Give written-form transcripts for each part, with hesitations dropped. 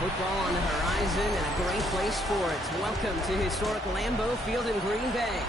Football on the horizon and a great place for it. Welcome to historic Lambeau Field in Green Bay.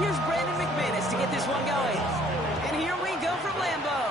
Here's Brandon McManus to get this one going. And here we go from Lambeau.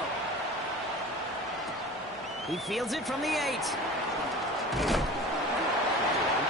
He fields it from the 8.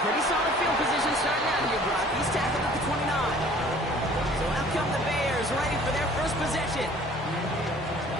Pretty solid field position starting out here, Brock. He's tackled at the 29. So out come the Bears, ready for their first possession.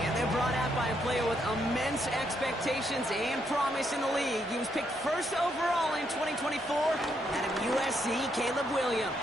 And they're brought out by a player with immense expectations and promise in the league. He was picked first overall in 2024 out of USC, Caleb Williams.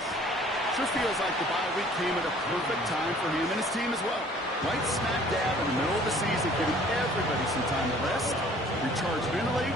Sure feels like the bye week came at a perfect time for him and his team as well. Right smack dab in the middle of the season, giving everybody some time to rest, recharge mentally,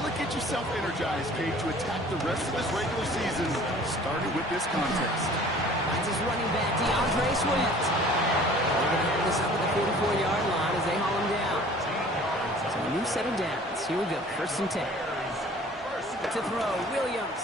really get yourself energized, Kate, to attack the rest of this regular season, starting with this contest. Finds his running back, DeAndre Swift. They're going to hold this up at the 44-yard line as they haul him down. So a new set of downs. Here we go, 1st and 10. To throw, Williams.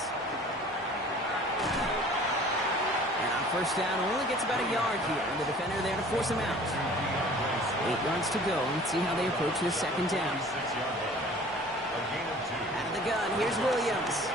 And on 1st down, only gets about a yard here, and the defender there to force him out. 8 yards to go. Let's see how they approach this 2nd down. Gun. Here's Williams.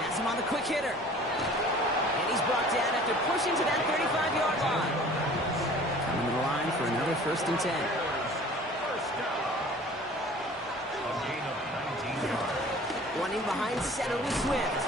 That's him on the quick hitter. And he's brought down after pushing to that 35-yard line. Coming to the line for another 1st and 10. Running behind center with Swift.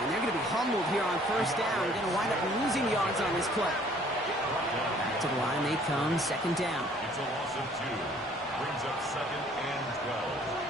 And they're going to be humbled here on 1st down. They're going to wind up losing yards on this play. Back to the line they come, 2nd down. It's a loss of 2. Brings up 2nd and 12.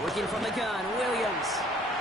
Looking from the gun, Williams.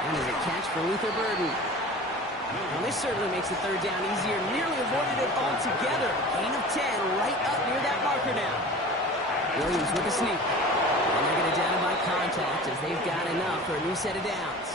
And there's a catch for Luther Burden. Well, this certainly makes the 3rd down easier. Nearly avoided it altogether. Gain of 10 right up near that marker now. Williams with a sneak. And they're going to down by contact as they've got enough for a new set of downs.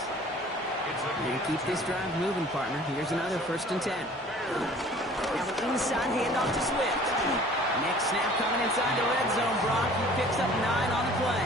They're going to keep this drive moving, partner. Here's another 1st and 10. Now an inside handoff to Swift. Next snap coming inside the red zone. Brock, he picks up 9 on the play.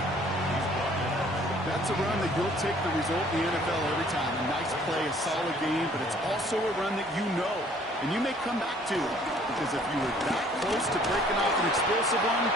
That's a run that you'll take the result in the NFL every time. A nice play, a solid game, but it's also a run that you know, and you may come back to. Because if you were that close to breaking off an explosive one,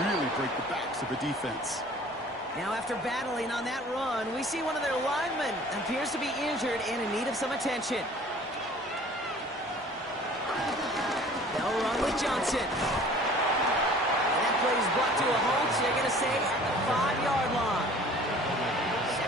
you really break the backs of the defense. Now after battling on that run, we see one of their linemen appears to be injured and in need of some attention. They'll run with Johnson. And that play is brought to a halt, they're going to say at the 5-yard line.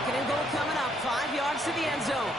2nd and goal coming up, 5 yards to the end zone.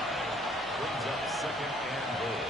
Brings up 2nd and goal.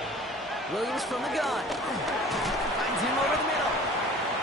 Williams from the gun. Finds him over the middle.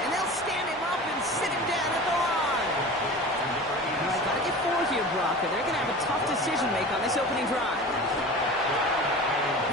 And they'll stand him up and sit him down at the line. All right, got to get 4 here, Brock. They're going to have a tough decision to make on this opening drive.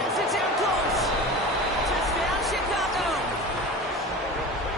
Pass it down close. Touchdown, Chicago.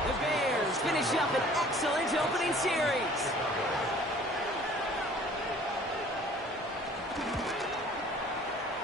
The Bears finish up an excellent opening series.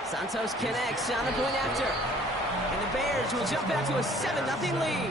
Santos connects on the point after. And the Bears will jump out to a 7-0 lead.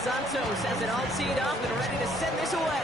Santos has it all teed up and ready to send this away.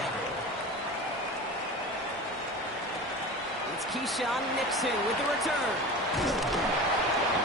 It's Keyshawn Nixon with the return.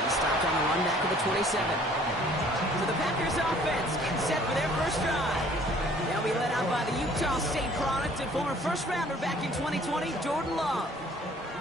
He stopped on the run back of the 27. So the Packers offense getting set for their first drive. They'll be led out by the Utah State product and former first-rounder back in 2020, Jordan Love.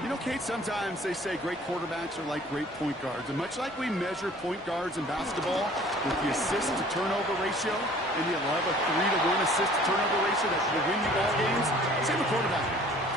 You know, Kate, sometimes they say great quarterbacks are like great point guards. And much like we measure point guards in basketball with the assist-to-turnover ratio, and you love a 3-to-1 assist-to-turnover ratio that will win you ball games, same with quarterback.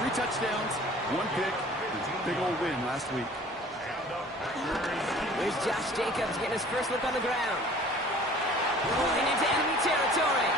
3 touchdowns, 1 pick, big old win last week. Here's Josh Jacobs getting his first look on the ground. Rolling into enemy territory.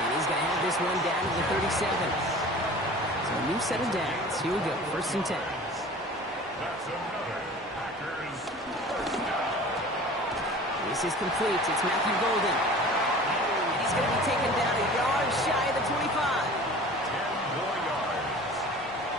And he's going to have this one down to the 37. So a new set of downs. Here we go, 1st and 10. That's another Packers first down. This is complete. It's Matthew Golden. And he's going to be taken down a yard shy of the 25. 10 more yards.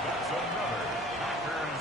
That's another Packers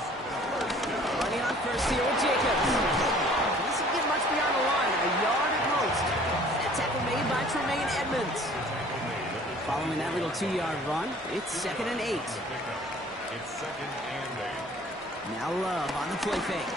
first down. Running on first here with Jacobs. He doesn't get much beyond the line, a yard at most. That tackle made by Tremaine Edmonds. Following that little 2-yard run, it's 2nd and 8. It's 2nd and 8. Now Love on the play fake.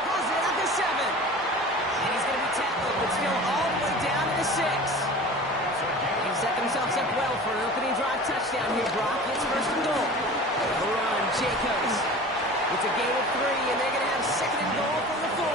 Pulls it out to 7. And he's going to be tackled, but still all the way down to the 6. He's set themselves up well for an opening drive touchdown here, Brock. It's 1st and goal. A run, Jacobs. It's a gain of 3, and they're going to have 2nd and goal from the 4.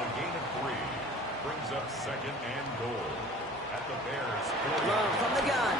A gain of 3 brings up 2nd and goal at the Bears. Love from the gun.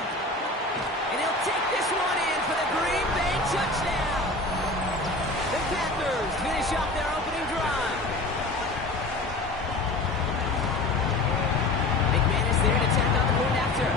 And he'll take this one in for the Green Bay touchdown. The Packers finish off their opening drive. McManus there to tack on the point after.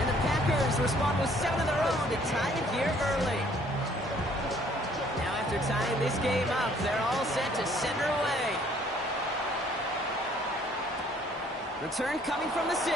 And the Packers respond with 7 of their own to tie it here early. Now after tying this game up, they're all set to send her away. Return coming from the 6.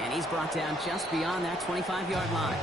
And he's brought down just beyond that 25-yard line.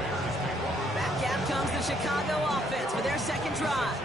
Back out comes the Chicago offense for their 2nd drive.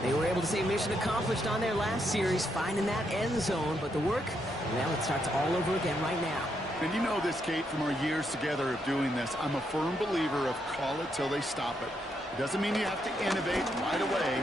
They were able to say mission accomplished on their last series, finding that end zone. But the work, well, it starts all over again right now. And you know this, Kate, from our years together of doing this. I'm a firm believer of call it till they stop it. It doesn't mean you have to innovate right away.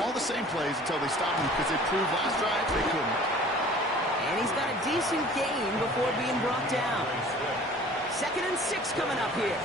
Call the same plays until they stop them, because they proved last drive they couldn't. And he's got a decent gain before being brought down. 2nd and 6 coming up here.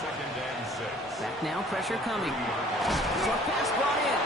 2nd and 6. Back now, pressure coming. Short pass brought in.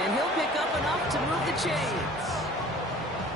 And he'll pick up enough to move the chains.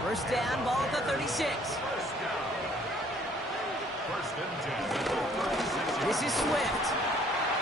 1st down, ball at the 36. This is Swift.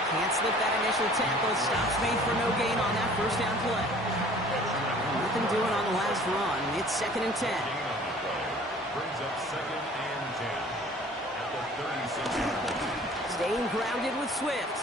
Can't slip that initial tackle. Stops made for no gain on that 1st down play. Nothing doing on the last run. It's 2nd and 10. Brings up 2nd and 10 at the 36-yard line. Staying grounded with Swift.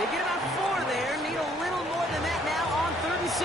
They get about 4 there. Need a little more than that now on 3rd and 6.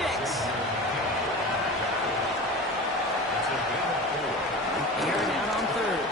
Aaron out on 3rd.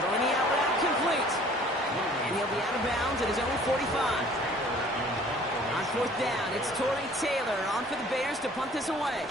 Throwing the out route complete. And he'll be out of bounds at his own 45. On 4th down, it's Tory Taylor on for the Bears to punt this away.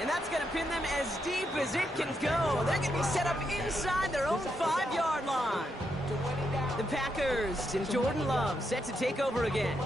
And that's going to pin them as deep as it can go. They're going to be set up inside their own 5-yard line. The Packers and Jordan Love set to take over again.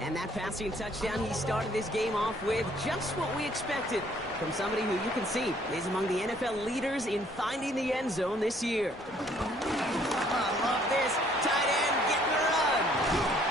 And that passing touchdown he started this game off with, just what we expected from somebody who you can see is among the NFL leaders in finding the end zone this year. Love this. Tight end getting a run.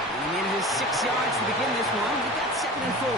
And he manages 6 yards to begin this one. He got 2nd and 4.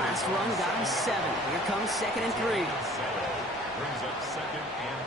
Last run got him 7. Here comes 2nd and 3. Brings up 2nd and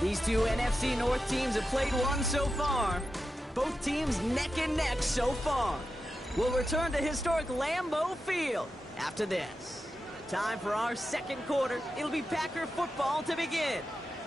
3. These two NFC North teams have played one so far. Both teams neck and neck so far. We'll return to historic Lambeau Field after this. Time for our 2nd quarter. It'll be Packer football to begin.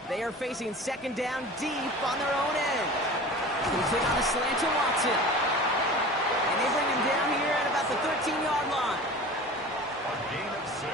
They are facing 2nd down deep on their own end. Complete on a slant to Watson. And they bring him down here at about the 13-yard line. A gain of 6.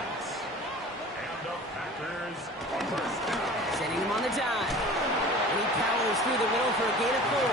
And the Packers are 1st down. Sending him on the dime. And he powers through the middle for a gain of 4.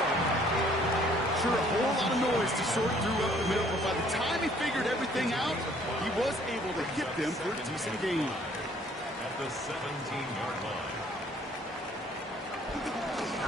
Sure, a whole lot of noise to sort through up the middle, but by the time he figured everything out, he was able to hit them for a decent gain. At the 17-yard line.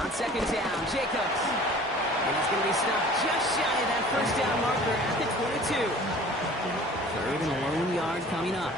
On 2nd down, Jacobs. And he's going to be stopped just shy of that 1st down marker at the 22. 3rd and a lone yard coming up.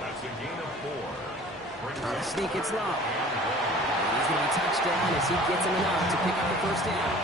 That's a gain of 4. On a sneak, it's Love. And he's going to be touched down as he gets him enough to pick up the 1st down.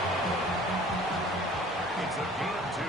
It's a gain of 2.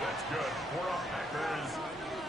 That's good for a Packers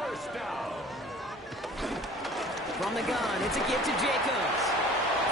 1st down. From the gun, it's a give to Jacobs.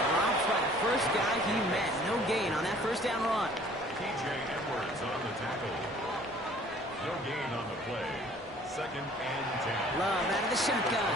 Dropped by the first guy he met. No gain on that 1st down run. T.J. Edwards on the tackle. No gain on the play. 2nd and 10. Love out of the shotgun.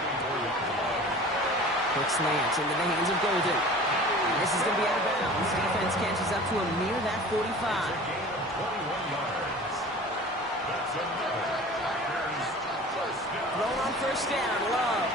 Quick slant into the hands of Golden. And this is going to be out of bounds. Defense catches up to him near that 45. A gain of 21 yards. That's another Packers 1st down. Thrown on 1st down, Love.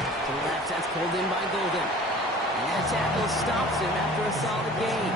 To the left, that's pulled in by Golden. And that tackle stops him after a solid gain.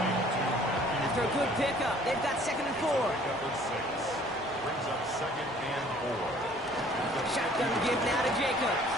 After a good pickup, they've got 2nd and 4. Brings up 2nd and 4. Shotgun give now to Jacobs.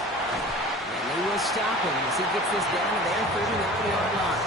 And they will stop him as he gets this down to their 39-yard line.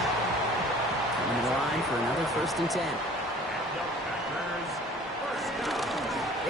Coming to the line for another 1st and 10.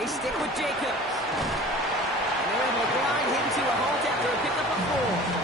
They stick with Jacobs. And they're able to grind him to a halt after a pickup of 4.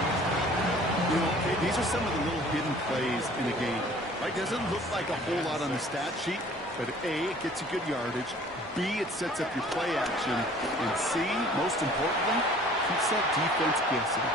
You know, okay, these are some of the little hidden plays in the game. Right? Doesn't look like a whole lot on the stat sheet, but A, it gets you good yardage. B, it sets up your play action. And C, most importantly, keeps that defense guessing.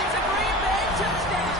It's a Green Bay touchdown.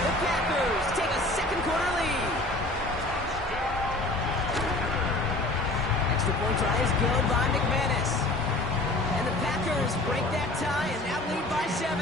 The Packers take a 2nd quarter lead. Extra point try is good by McManus. And the Packers break that tie and now lead by 7.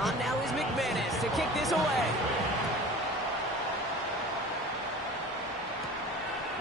On now is McManus to kick this away.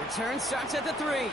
Return starts at the 3.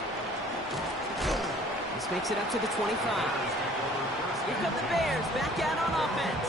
This makes it up to the 25. Here come the Bears back out on offense.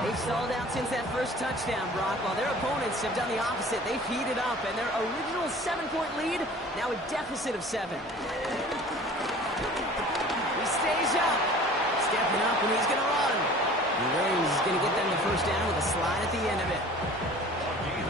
They've stalled out since that first touchdown, Brock, while their opponents have done the opposite. They've heated up, and their original 7-point lead, now a deficit of 7. He stays up. Stepping up, and he's going to run. And Williams is going to get them the 1st down with a slide at the end of it.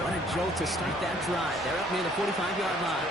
What a jolt to start that drive. They're up near the 45-yard line.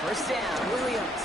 1st down, Williams.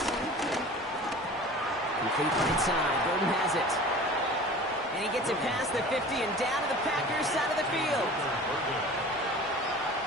Complete right side. Burton has it. And he gets it past the 50 and down to the Packers side of the field.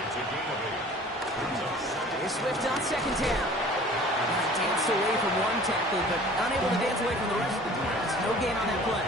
It's a gain of 8. Here's Swift on 2nd down. Danced away from one tackle, but unable to dance away from the rest of the defense. No gain on that play.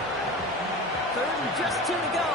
3rd and just 2 to go.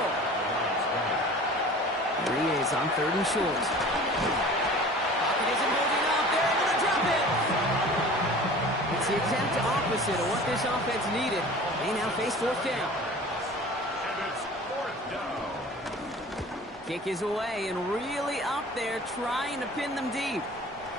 Here he is on 3rd and short. Pocket isn't holding up. They're able to drop it. It's the exact opposite of what this offense needed. They now face 4th down. And it's 4th down. Kick is away and really up there trying to pin them deep.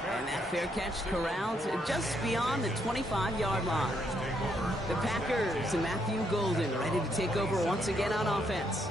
And that fair catch corralled just beyond the 25-yard line. The Packers and Matthew Golden ready to take over once again on offense.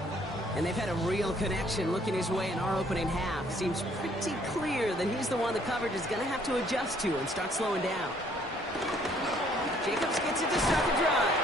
And they've had a real connection looking his way in our opening half. Seems pretty clear that he's the one the coverage is going to have to adjust to and start slowing down. Jacobs gets it to start the drive.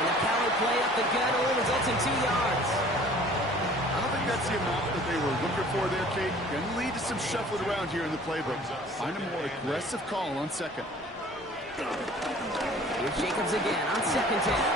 And the power play up the gut only results in 2 yards. I don't think that's the amount that they were looking for there, Kate. Going to lead to some shuffling around here in the playbook. Find a more aggressive call on 2nd. Here's Jacobs again on 2nd down.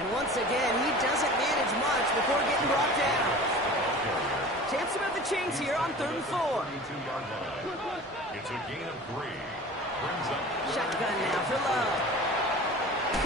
And once again, he doesn't manage much before getting brought down. Chance to move the chains here on 3rd and 4. It's a gain of 3. Brings up Shotgun now for Love.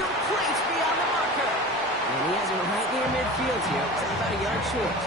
Complete beyond the marker. And he has it right near midfield here. It's about a yard short.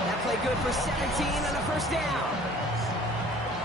That play good for 17 and a 1st down.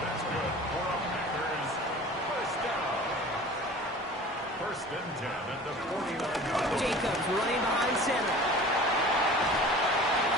That's good for a Packers 1st down. 1st and 10 at the 49-yard line. Jacobs running behind center.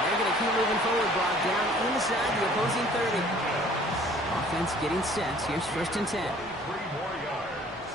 They're going to keep moving forward, Brock, down inside the opposing 30. Offense getting set. Here's 1st and 10. 3 more yards.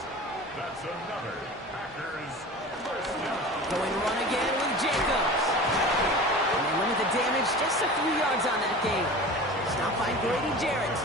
That's another Packers 1st down. Going run again with Jacobs. And they limit the damage just a few yards on that game. Stopped by Grady Jarrett.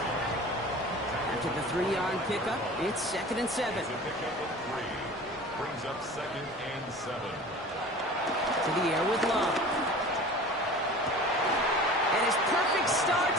After the 3-yard pickup, it's 2nd and 7. It's a pickup of 3. Brings up 2nd and 7. To the air with Love. And his perfect start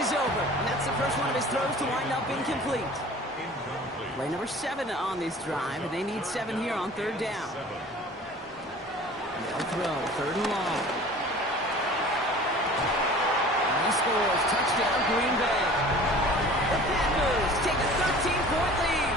is over. And that's the first one of his throws to wind up incomplete. Incomplete. Play number 7 on this drive, and they need 7 here on 3rd down. 7. They'll throw, 3rd and long. And he scores, touchdown, Green Bay. The Packers take a 13-point lead.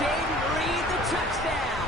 Jaden Reed, the touchdown.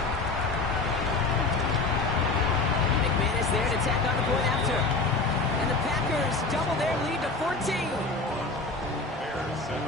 McManus there to tack on the point after. And the Packers double their lead to 14. Bears 7.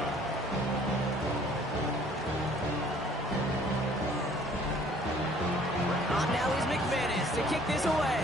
On now is McManus to kick this away.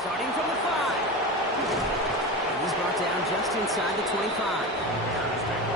Starting from the 5. And he's brought down just inside the 25.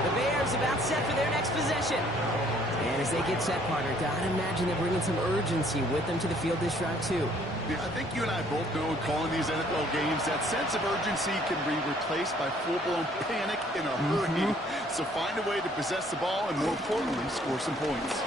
The Bears about set for their next possession. And as they get set, partner, gotta imagine they're bringing some urgency with them to the field this drive, too. Yeah, I think you and I both know in calling these NFL games, that sense of urgency can be replaced by full-blown panic in a hurry. So find a way to possess the ball and, more importantly, score some points.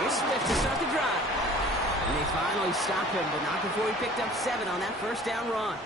Here's Swift to start the drive. And they finally stop him, but not before he picked up 7 on that first down run.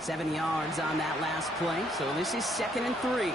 7 yards on that last play, so this is 2nd and 3.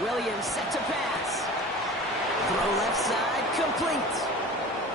Williams set to pass. Throw left side, complete.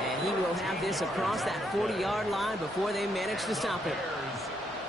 And he will have this across that 40-yard line before they manage to stop him.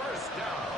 First down.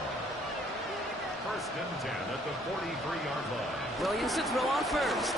1st and 10 at the 43-yard line. Williams to throw on first.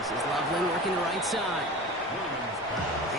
This is Loveland working the right side.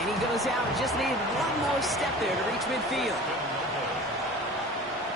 And he goes out, just needed one more step there to reach midfield.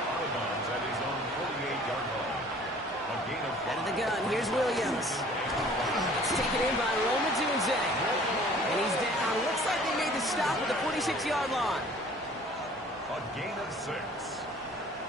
Out of bounds at his own 48-yard line. A gain of 5. Out of the gun, here's Williams. It's taken in by Roma Dunze. And he's down. Looks like they made the stop at the 46-yard line. A gain of 6.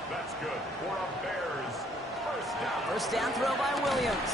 That's good for a Bears first down. First down throw by Williams.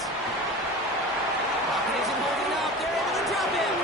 Pocket isn't holding up. They're able to drop him.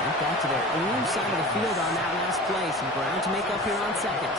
Sent back to their own side of the field on that last play. Some ground to make up here on 2nd.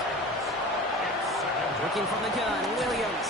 Working from the gun, Williams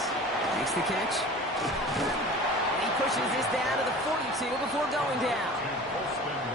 makes the catch. And he pushes this down to the 42 before going down.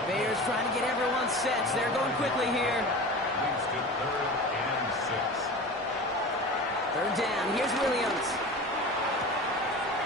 Bears trying to get everyone set. So they're going quickly here. Leads to 3rd and 6. 3rd down. Here's Williams.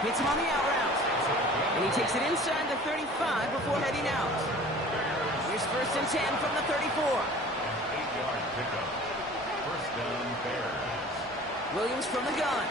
Hits him on the out route. And he takes it inside the 35 before heading out. Here's 1st and 10 from the 34. 8-yard pickup. First down, Bears. Williams from the gun.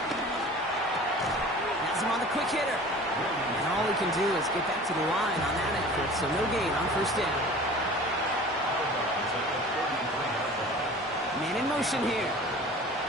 Has him on the quick hitter. And all he can do is get back to the line on that effort, so no gain on 1st down. Out of bounds at the 33-yard line. Man in motion here.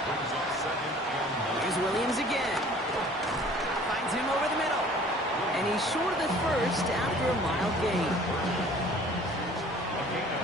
Brings up 2nd and 9. Here's Williams again. Finds him over the middle. And he's short of the first after a mild gain.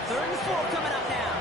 3rd and 4 coming up now.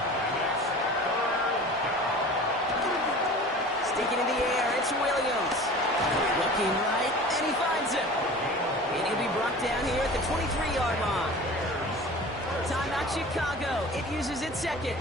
Sticking in the air, it's Williams. Looking right, and he finds him. And he'll be brought down here at the 23-yard line. Timeout Chicago. It uses its 2nd.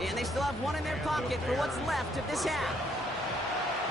And they still have 1 in their pocket for what's left of this half.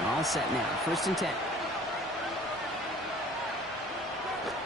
All set now, 1st and 10.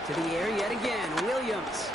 To the air yet again, Williams.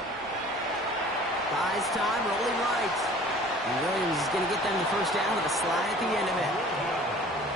Buys time, rolling right. And Williams is going to get them the 1st down with a slide at the end of it.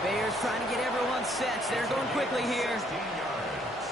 Bears trying to get everyone set. They're going quickly here. 16 yards.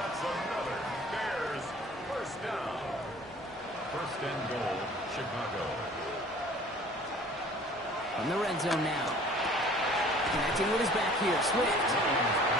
That's another Bears first down. 1st and goal, Chicago. From the red zone now. Connecting with his back here, Swift.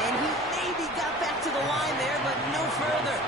And he maybe got back to the line there, but no further.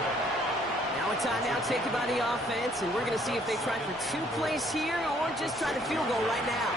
Now a timeout taken by the offense, and we're going to see if they try for 2 plays here or just try to field goal right now.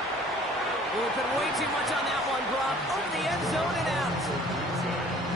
We'll put way too much on that one, Brock. Over the end zone and out.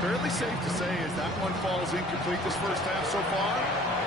Fairly safe to say as that one falls incomplete this first half so far,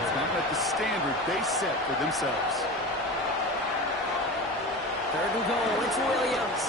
it's not at the standard they set for themselves. 3rd and goal, it's Williams.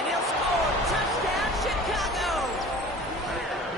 And he'll score. Touchdown, Chicago!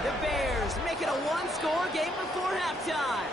The Bears make it a 1-score game before halftime.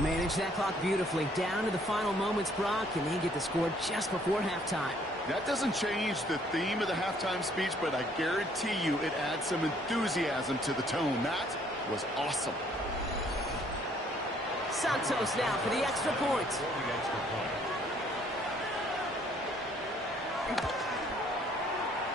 Manage that clock beautifully. Down to the final moments, Brock, and they get the score just before halftime. That doesn't change the theme of the halftime speech, but I guarantee you it adds some enthusiasm to the tone. That was awesome. Santos now for the extra point.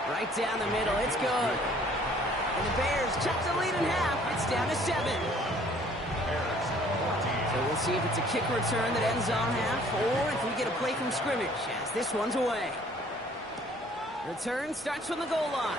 Right down the middle, it's good. And the Bears check the lead in half. It's down to 7. So we'll see if it's a kick return that ends on half, or if we get a play from scrimmage, as this one's away. Return starts from the goal line.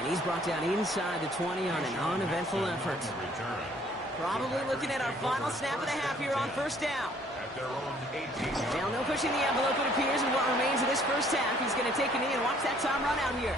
And he's brought down inside the 20 on an uneventful effort. Probably looking at our final snap of the half here on 1st down. Now no pushing the envelope, it appears, in what remains of this first half. He's going to take a knee and watch that time run out here.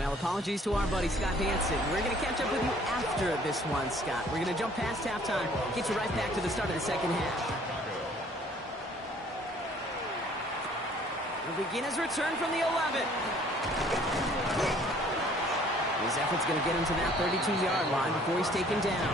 Well, apologies to our buddy Scott Hansen. We're going to catch up with you after this one, Scott. We're going to jump past halftime, get you right back to the start of the second half. He'll begin his return from the 11. His effort's going to get him to that 32-yard line before he's taken down.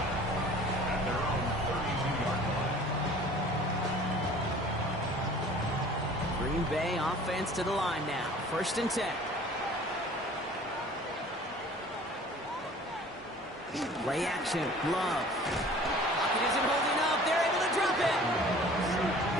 At their own 32-yard line. Green Bay offense to the line now. 1st and 10. Play action. Love. Pocket isn't holding up. They're able to drop it.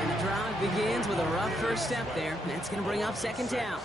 And the drive begins with a rough first step there. That's going to bring up 2nd down.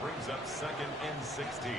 Brings up 2nd and 16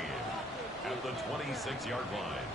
at the 26-yard line.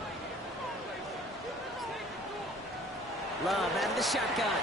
Love out of the shotgun.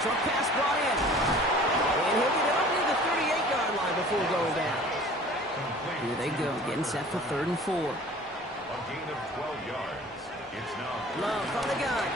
Short pass brought in. And he'll get it up near the 38-yard line before going down. Here they go, getting set for 3rd and 4. A gain of 12 yards. It's now Love from the gun.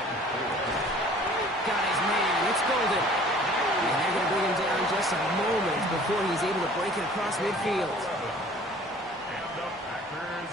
Got his man. It's Golden. And they're going to bring him down just a moment before he's able to break it across midfield. And the Packers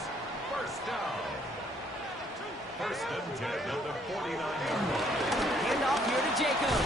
first down. 1st and 10 at the 49-yard line. Hand off here to Jacob.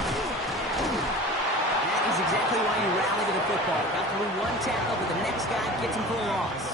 That is exactly why you rally to the football. Got through one tackle, but the next guy gets him for a loss.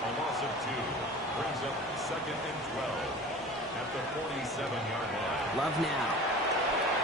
A loss of 2 brings up 2nd and 12 at the 47-yard line. Love now.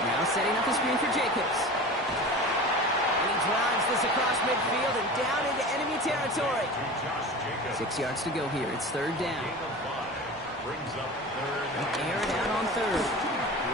Now setting up the screen for Jacobs. And he drives this across midfield and down into enemy territory. To Josh Jacobs. 6 yards to go here. It's 3rd down. Gain of 5 brings up 3rd and Air it out on 3rd.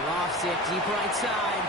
Lofts it deep right side.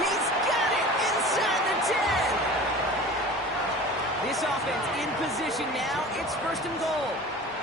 He's got it inside the 10. This offense in position now. It's 1st and goal.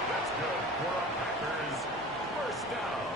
That's good for our Packers. First down.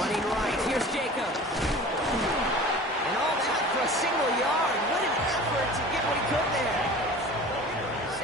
Running right. Here's Jacob. And all that for a single yard. What an effort to get what he could there.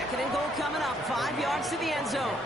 2nd and goal coming up. 5 yards to the end zone.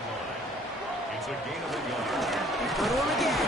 It's a gain of a yard. Go to him again.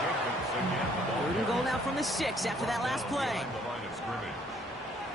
Jacobs again. 3rd and goal now from the 6 after that last play. Behind the line of scrimmage.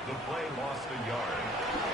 The play lost a yard.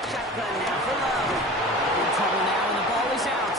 Shotgun now for Love. In trouble now and the ball is out.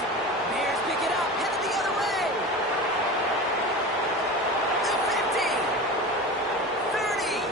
Bears pick it up. Headed the other way. The 50. 30.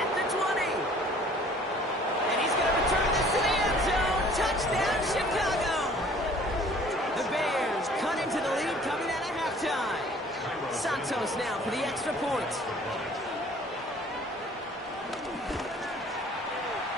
At the 20. And he's going to return this to the end zone. Touchdown, Chicago. The Bears cut into the lead coming out of halftime. Santos now for the extra point.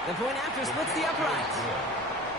The point after splits the uprights.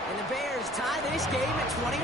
And the Bears tie this game at 21.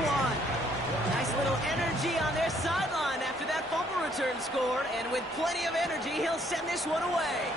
Nice little energy on their sideline after that fumble return scored. And with plenty of energy, he'll send this one away.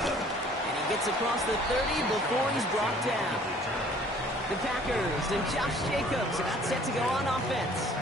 And he gets across the 30 before he's brought down. The Packers and Josh Jacobs about set to go on offense.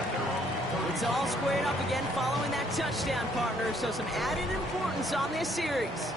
It's all squared up again following that touchdown, partner. So some added importance on this series.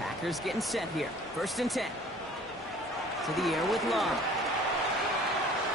Packers getting set here. 1st and 10. To the air with Long.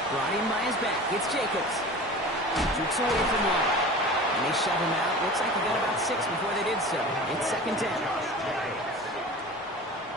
Brought in by his back. It's Jacobs. Jukes away from Long. And they shove him out. Looks like he got about 6 before they did so. It's 2nd down. Out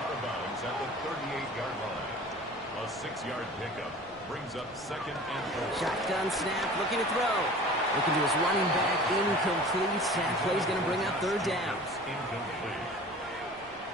of bounds at the 38-yard line. A 6-yard pickup brings up 2nd and 4. Shotgun snap. Looking to throw. Looking to his running back. Incomplete. That play's going to bring up 3rd down. Incomplete.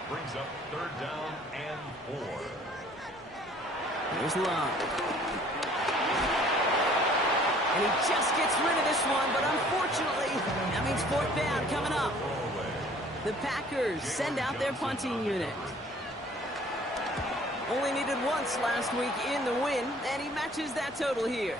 Brings up 3rd down and 4. Here's Long. And he just gets rid of this one, but unfortunately, that means 4th down coming up. The Packers send out their punting unit. Only needed once last week in the win, and he matches that total here.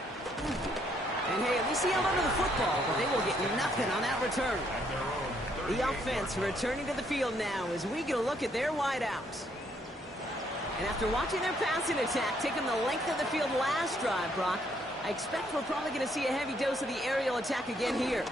And hey, at least he held onto the football, but they will get nothing on that return. The offense returning to the field now as we get a look at their wideouts. And after watching their passing attack take them the length of the field last drive, Brock, I expect we're probably going to see a heavy dose of the aerial attack again here.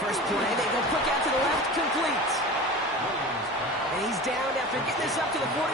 First play, they go quick out to the left, complete. And he's down after getting this up to the 41.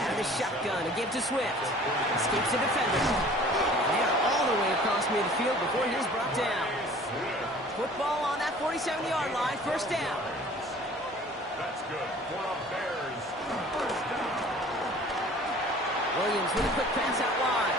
Out of the shotgun, a give to Swift. Escapes the defender. And they are all the way across midfield before he's brought down. Football on that 47-yard line, 1st down. That's good for a Bears first down. Williams with a quick pass out wide.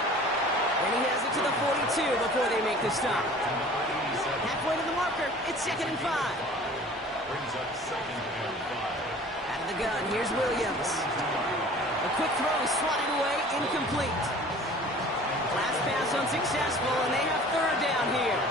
And he has it to the 42 before they make the stop. Halfway to the marker, it's 2nd and 5. Brings up 2nd and 5. Out of the gun, here's Williams. A quick throw swatted away, incomplete. Last pass unsuccessful, and they have 3rd down here.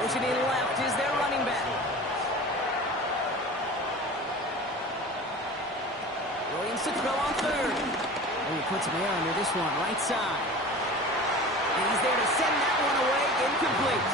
Motioning left is their running back. Williams to throw on 3rd. And he puts Mayer under this one, right side. And he's there to send that one away, incomplete.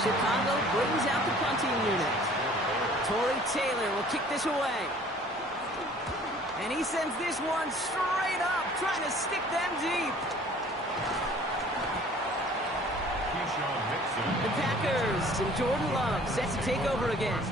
Chicago brings out the punting unit. Torrey Taylor will kick this away. And he sends this one straight up, trying to stick them deep. The Packers and Jordan Love set to take over again.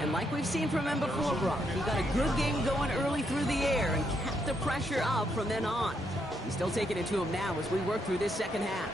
And like we've seen from him before, Brock, he got a good game going early through the air and kept the pressure up from then on. He's still taking it to him now as we work through this second half.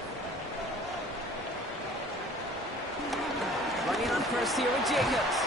Running on first here with Jacobs.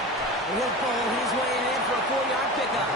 And he'll bowl his way ahead for a 4-yard pickup.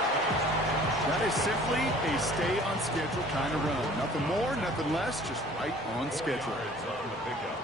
That is simply a stay-on-schedule kind of run. Nothing more, nothing less, just right on schedule. Yards on the pickup.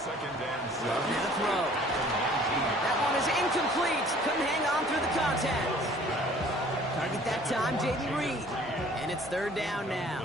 2nd and 7. Love the throw. That one is incomplete. Couldn't hang on through the contact. Target that time, Jaden Reed. And it's 3rd down now.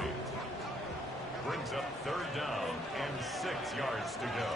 Brings up 3rd down and 6 yards to go.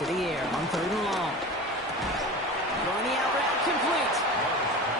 To the air on 3rd and long. Throwing the out route complete.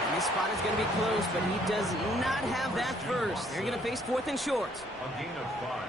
And this spot is going to be close, but he does not have that first. They're going to face 4th and short. A gain of 5.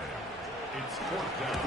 It's 4th down.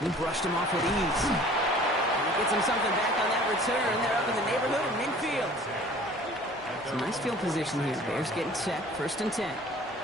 He brushed him off with ease. And he gets him something back on that return. They're up in the neighborhood of midfield. It's a nice field position here. Bears getting set. 1st and 10.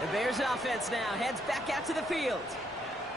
The Bears offense now heads back out to the field.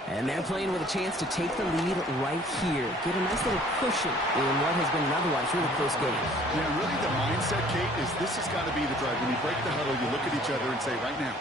And they're playing with a chance to take the lead right here. Get a nice little cushion in what has been an otherwise really close game. Yeah, really the mindset, Kate, is this has got to be the drive. When you break the huddle, you look at each other and say, right now,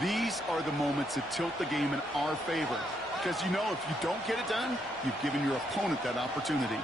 these are the moments that tilt the game in our favor. Because you know if you don't get it done, you've given your opponent that opportunity.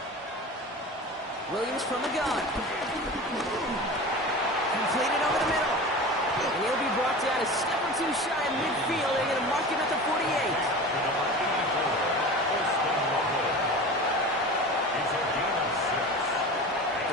Williams from the gun. Completed over the middle. And he'll be brought down a step or two shy of midfield. They're going to mark him at the 48.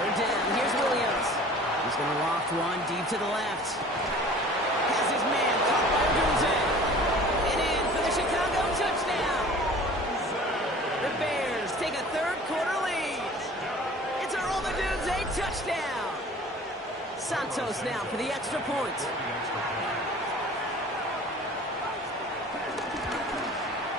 Third down. Here's Williams. He's going to loft one deep to the left. Has his man caught by Odunze. And in for the Chicago touchdown. The Bears take a 3rd quarter lead. It's a Rome Odunze touchdown. Santos now for the extra point.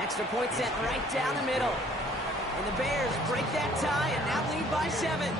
Extra point sent right down the middle. And the Bears break that tie and now lead by 7.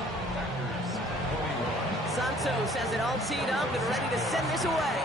Santos has it all teed up and ready to send this away.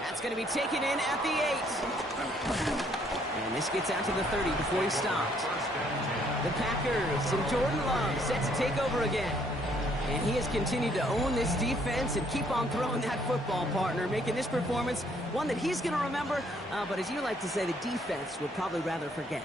That's going to be taken in at the 8. And this gets out to the 30 before he stopped. The Packers and Jordan Love set to take over again. And he has continued to own this defense and keep on throwing that football, partner, making this performance one that he's going to remember, but as you like to say, the defense would probably rather forget.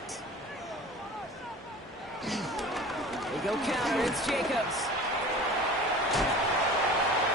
They go counter, it's Jacobs.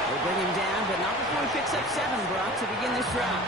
They bring him down, but not before he picks up 7, Brock, to begin this drive.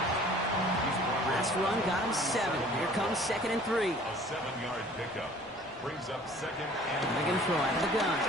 Last run got him 7. Here comes 2nd and 3. A 7-yard pickup. Brings up 2nd and They're going to throw out of the gun.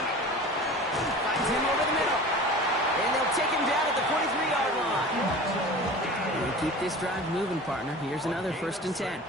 Finds him over the middle. And they'll take him down at the 43-yard line. And keep this drive moving, partner. Here's another 1st and 10. And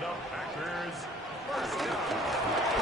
the Packers first down.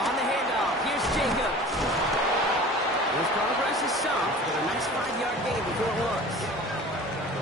On the handoff, here's Jacobs. His progress is soft, but a nice 5-yard gain before it was.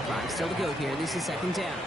5 still to go here. This is 2nd down.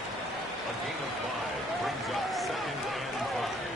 A gain of 5 brings up 2nd and 5.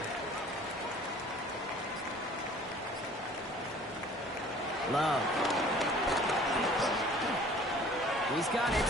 Love. He's got it.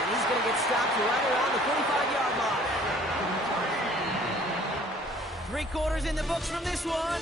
And he's going to get stopped right around the 45-yard line. 3 quarters in the books from this one.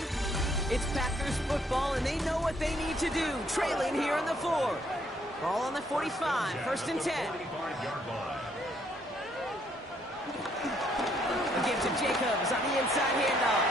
It's Packers football, and they know what they need to do. Trailing here in the 4. Ball on the 45, 1st and 10. 45-yard line. give to Jacobs on the inside handoff.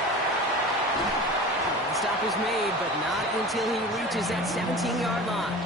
The stop is made, but not until he reaches that 17-yard line.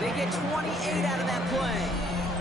They get 28 out of that play.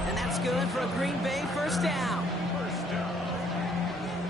And that's good for a Green Bay first down. First down.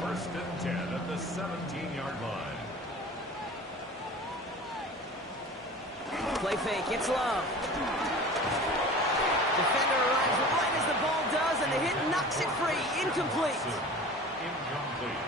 First and 10 at the 17-yard line. Play fake, it's Love. Defender arrives right as the ball does, and the hit knocks it free. Incomplete. Incomplete.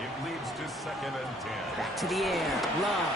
It leads to second and 10. Back to the air. Love.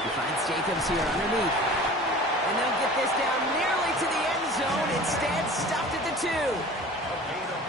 He finds Jacobs here underneath. And they'll get this down nearly to the end zone. Instead, stopped at the 2.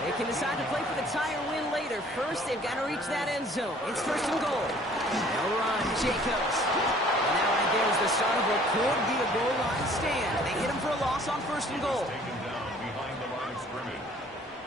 They can decide to play for the tie or win later. First, they've got to reach that end zone. It's first and goal. No run, Jacobs. And that right there is the start of what could be a goal line stand. They hit him for a loss on first and goal. Taken down behind the line of scrimmage.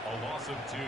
A loss of 2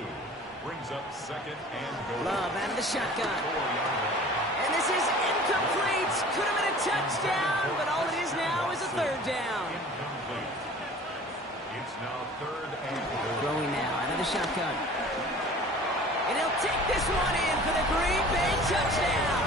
brings up second and goal. Love out of the shotgun. 4-yard line. And this is incomplete. Could have been a touchdown, but all it is now is a third down. Incomplete. It's now third and goal. Throwing now out of the shotgun. And he'll take this one in for the Green Bay touchdown.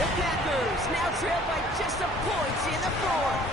The Packers now trail by just a point in the fourth.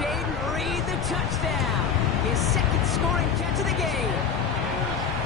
Jaden Reed the touchdown. His second scoring catch of the game.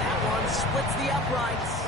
That one splits the uprights.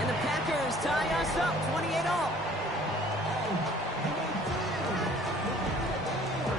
And the Packers tie us up 28-all.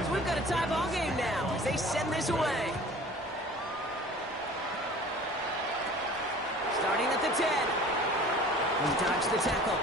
So we've got a tie ball game now as they send this away. Starting at the 10. He dodged the tackle.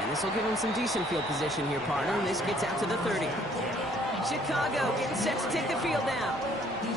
And this will give him some decent field position here, partner. And this gets out to the 30. Chicago getting set to take the field now.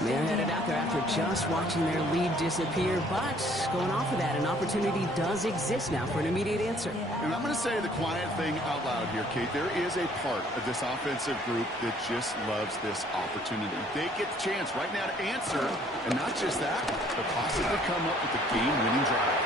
They're headed out there after just watching their lead disappear. But going off of that, an opportunity does exist now for an immediate answer. And I'm going to say the quiet thing out loud here, Kate. There is a part of this offensive group that just loves this opportunity. They get the chance right now to answer, and not just that, but possibly come up with a game-winning drive.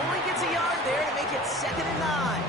Only gets a yard there to make it second and 9.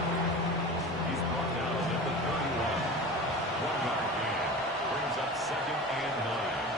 He's brought down at the 31. 1-yard gain brings up second and 9.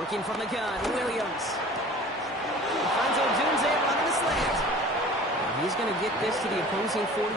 Working from the gun, Williams. He finds Odunze running the slant. He's going to get this to the opposing 41. To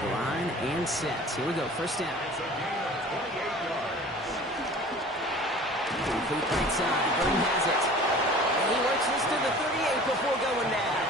the line and set. Here we go, first down. It's a gain of 28 yards. Complete right side, Burton has it. And he works this to the 38 before going down.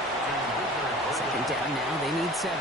Second down now, they need 7.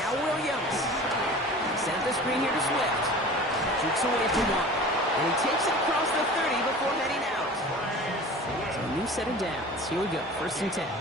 Now Williams. Set up the screen here to Swift. Jukes away from one. And he takes it across the 30 before heading out. So a new set of downs. Here we go, first and 10. 9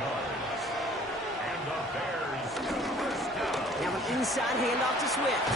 yards. And the Bears first down. Now an inside handoff to Swift.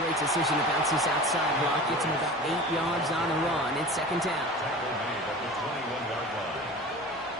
Great decision to bounce this outside block. Gets him about 8 yards on a run. It's second down. Tackle made at the 21-yard line.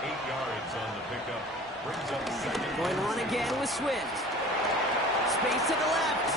8 yards on the pickup. Brings up second. Going on again with Swift. Space to the left.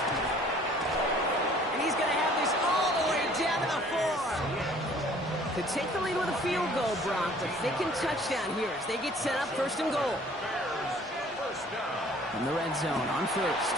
And he's going to have this all the way down to the 4. To take the lead with a field goal, Brock, but they can touchdown here as they get set up first and goal. Bears first down. From the red zone on first.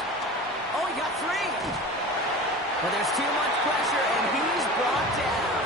Oh, he got 3. But there's too much pressure, and he's brought down.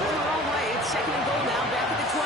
Going the wrong way. It's second and goal now, back at the 12.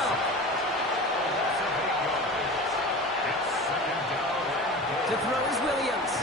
It's second down and goal. To throw is Williams.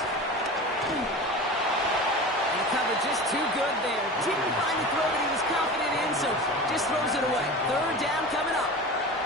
And the cover just too good there. Didn't find the throw that he was confident in, so just throws it away. Third down coming up.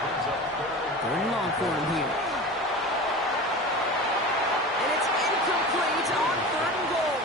Brings up Third and long for him here. And it's incomplete on third and goal.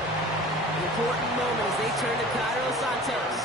An important moment as they turn to Cairo Santos.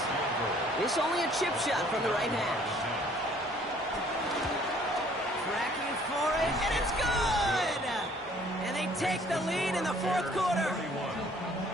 This only a chip shot from the right hash. Tracking for it, and it's good! And they take the lead in the fourth quarter.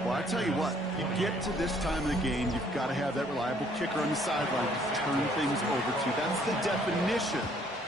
Well, I tell you what, you get to this time of the game, you've got to have that reliable kicker on the sideline to turn things over to. That's the definition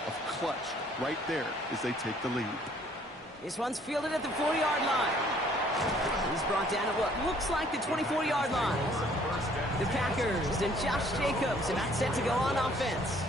of clutch right there as they take the lead. This one's fielded at the 40-yard line. He's brought down at what looks like the 24-yard line. The Packers and Josh Jacobs about set to go on offense.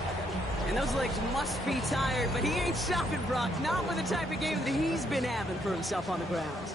And those legs must be tired, but he ain't stopping, Brock. Not with the type of game that he's been having for himself on the ground.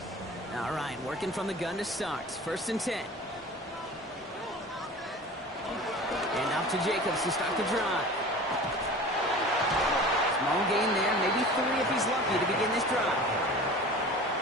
All right, working from the gun to start. First and 10. Off to Jacobs to start the drive. Small gain there, maybe 3 if he's lucky to begin this drive.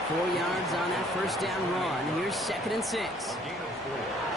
4 yards on that first down run. Here's 2nd and 6.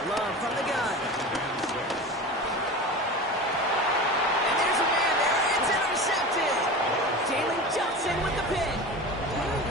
Love from the gun. And there's a man there. It's intercepted. Jalen Johnson with the pick.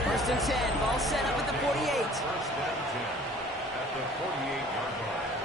1st and 10. Ball set up at the 48. 1st and 10 at the 48-yard line.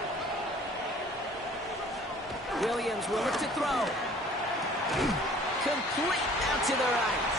Williams will look to throw. Complete out to the right.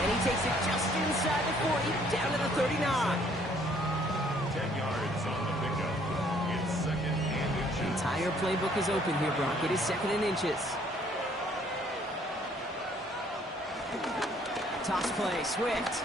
And he takes it just inside the 40, down to the 39. 10 yards on the pickup. It's 2nd and inches. The entire playbook is open here, Brock. It is 2nd and inches. Toss play, Swift.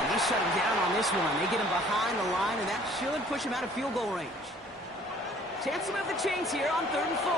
And they shut him down on this one. They get him behind the line, and that should push him out of field goal range. Chance to move the chains here on 3rd and 4.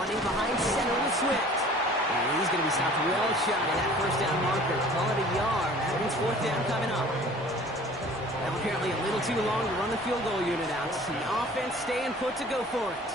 Running behind center with Swift. And he's going to be stopped well shy of that first down marker. Call it a yard. That means 4th down coming up. Now apparently a little too long to run the field goal unit out. The offense staying put to go for it.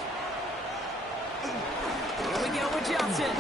Here we go with Johnson.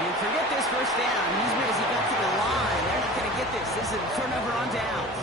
And forget this first down. He's made as he got to the line. They're not going to get this. This is a turnover on downs.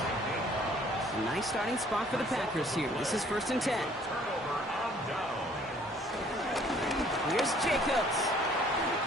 A nice starting spot for the Packers here. This is 1st and 10. Turnover on downs. Here's Jacobs.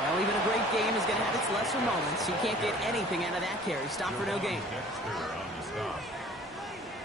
Well, even a great game is going to have its lesser moments. He can't get anything out of that carry. Stop for no gain. Dexter on the stop.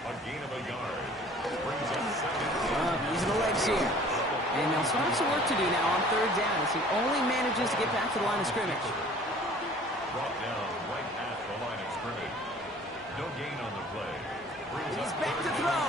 A gain of a yard. Brings up 2nd. Using the legs here. And they'll start some work to do now on 3rd down as he only manages to get back to the line of scrimmage. Brought down right at the line of scrimmage. No gain on the play. He's back to throw.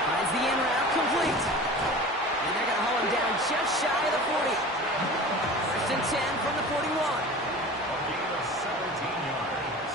Finds the in route complete. And they're going to haul him down just shy of the 40. 1st and 10 from the 41. A gain of 17 yards.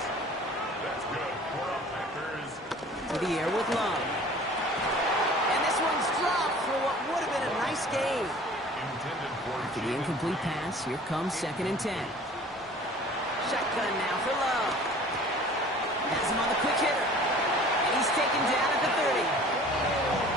That's good for our Packers. To the air with Love. And this one's dropped for what would have been a nice game. Intended for To the incomplete pass, here comes 2nd and 10. Shotgun now for Love. Has him on the quick hitter. And he's taken down at the 30.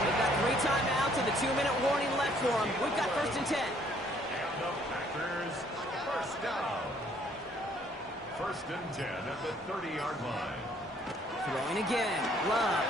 We've got 3 timeouts and the 2-minute warning left for him. We've got 1st and 10. And the Packers first down. 1st and 10 at the 30-yard line. Throwing again. Love.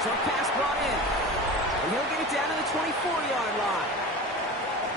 Short pass brought in. And he'll get it down to the 24-yard line.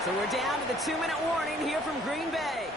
So we're down to the 2-minute warning here from Green Bay.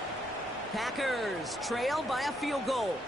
Packers trail by a field goal.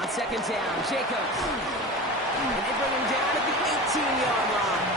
On 2nd down, Jacobs. And they bring him down at the 18-yard line.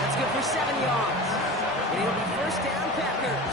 That's good for 7 yards. And it'll be 1st down, Packers.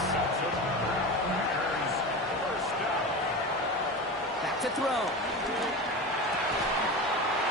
Back to throw.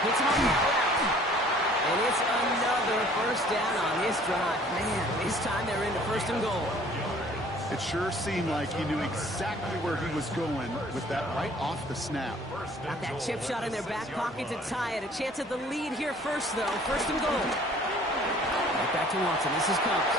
Hits him on that route. And it's another 1st down on this drive. Man, this time they're into 1st and goal. It sure seemed like he knew exactly where he was going with that right off the snap. Got that chip shot in their back pocket to tie it. A chance at the lead here first, though. 1st and goal. Right back to Watson. This is Combs.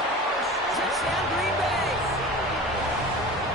Touchdown, Green Bay.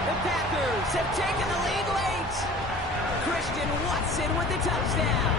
The Packers have taken the lead late. Christian Watson with the touchdown.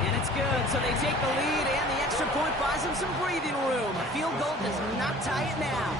And it's good, so they take the lead, and the extra point buys them some breathing room. A field goal does not tie it now.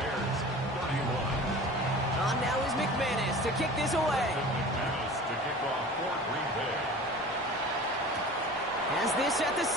Bears 31. On now is McManus to kick this away. McManus to kick off for Green Bay. Has this at the 6.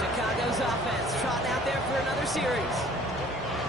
Chicago's offense trotting out there for another series.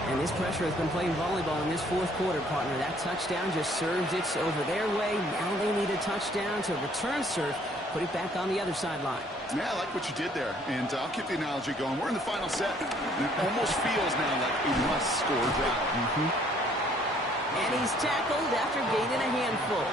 And this pressure has been playing volleyball in this 4th quarter, partner. That touchdown just served it over their way. Now they need a touchdown to return serve, put it back on the other sideline. Yeah, I like what you did there. And I'll keep the analogy going. We're in the final set. And it almost feels now like a must-score drive. And he's tackled after gaining a handful.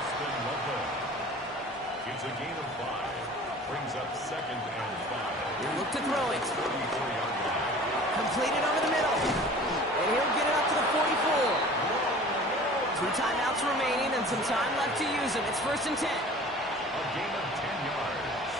It's a gain of 5. Brings up 2nd and 5. He'll look to throw it. 34-yard line. Completed over the middle. And he'll get it up to the 44. 2 timeouts remaining and some time left to use them. It's 1st and 10. A gain of 10 yards.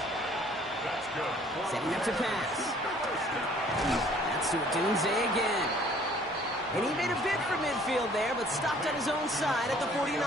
That's good. Setting up to pass. That's to Odunze again. And he made a bid for midfield there, but stopped on his own side at the 49. A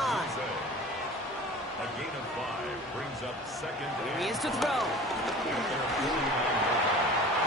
gain of 5 brings up 2nd Here he and is to throw.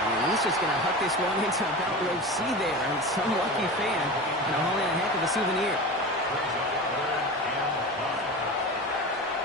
And he's just going to huck this one into about row C there. And some lucky fan and a hauling a heck of a souvenir.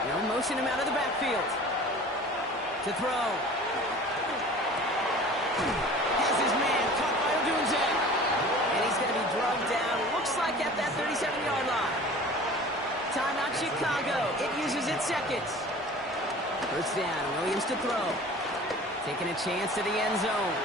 They'll motion him out of the backfield. To throw. Has his man caught by Odunze. And he's going to be drugged down. Looks like at that 37-yard line. Timeout Chicago. It uses its seconds. 1st down. Williams to throw. Taking a chance to the end zone.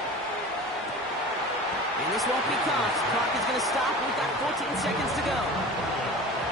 And this won't be caught. Clock is going to stop. We've got 14 seconds to go.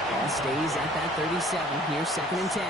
Ball stays at that 37. Here's 2nd and 10.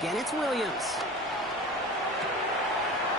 Again, it's Williams.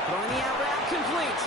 Throwing the out route complete.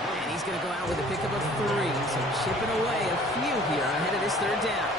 And he's going to go out with a pickup of 3. So chipping away a few here ahead of this 3rd down.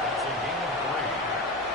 That's a gain of 3.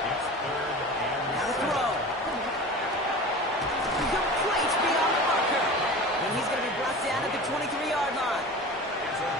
It's 3rd and Now to throw. Complete beyond the marker. And he's going to be brought down at the 23-yard line.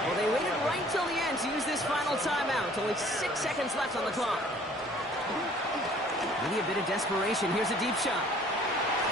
Well, they waited right till the end to use this final timeout. Only 6 seconds left on the clock. Maybe a bit of desperation. Here's a deep shot.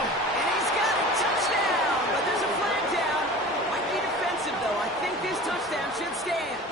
And he's got a touchdown! But there's a flag down. Might be defensive, though. I think this touchdown should stand.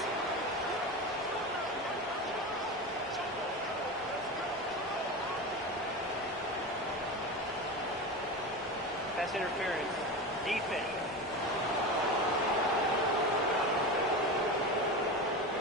Pass interference. Defense.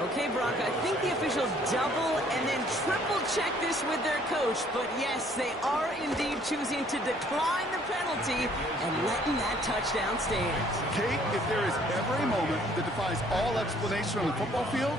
Okay, Brock, I think the officials double and then triple check this with their coach. But yes, they are indeed choosing to decline the penalty and letting that touchdown stand. Kate, if there is ever a moment that defies all explanation on the football field,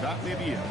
that may be it.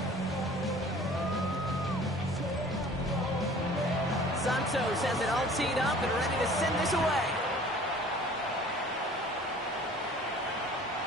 Santos has it all teed up and ready to send this away.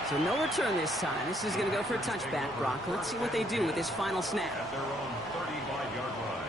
So no return this time. This is going to go for a touchback, Brock. Let's see what they do with this final snap. at their own 35-yard line.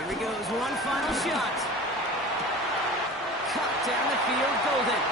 Here he goes, one final shot. Cut down the field, Golden.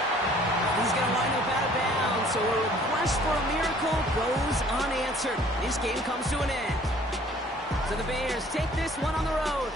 He's going to wind up out of bounds, so a request for a miracle goes unanswered. This game comes to an end. So the Bears take this one on the road.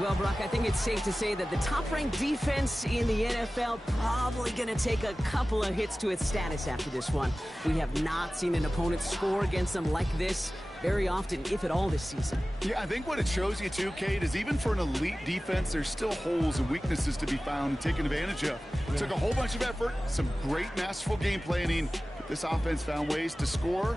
Well, Brock, I think it's safe to say that the top-ranked defense in the NFL probably going to take a couple of hits to its status after this one. We have not seen an opponent score against them like this very often, if at all, this season. Yeah, I think what it shows you too, Kate, is even for an elite defense, there's still holes and weaknesses to be found and taken advantage of. It took a whole bunch of effort, some great masterful game planning, but this offense found ways to score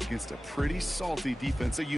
against a pretty salty defense.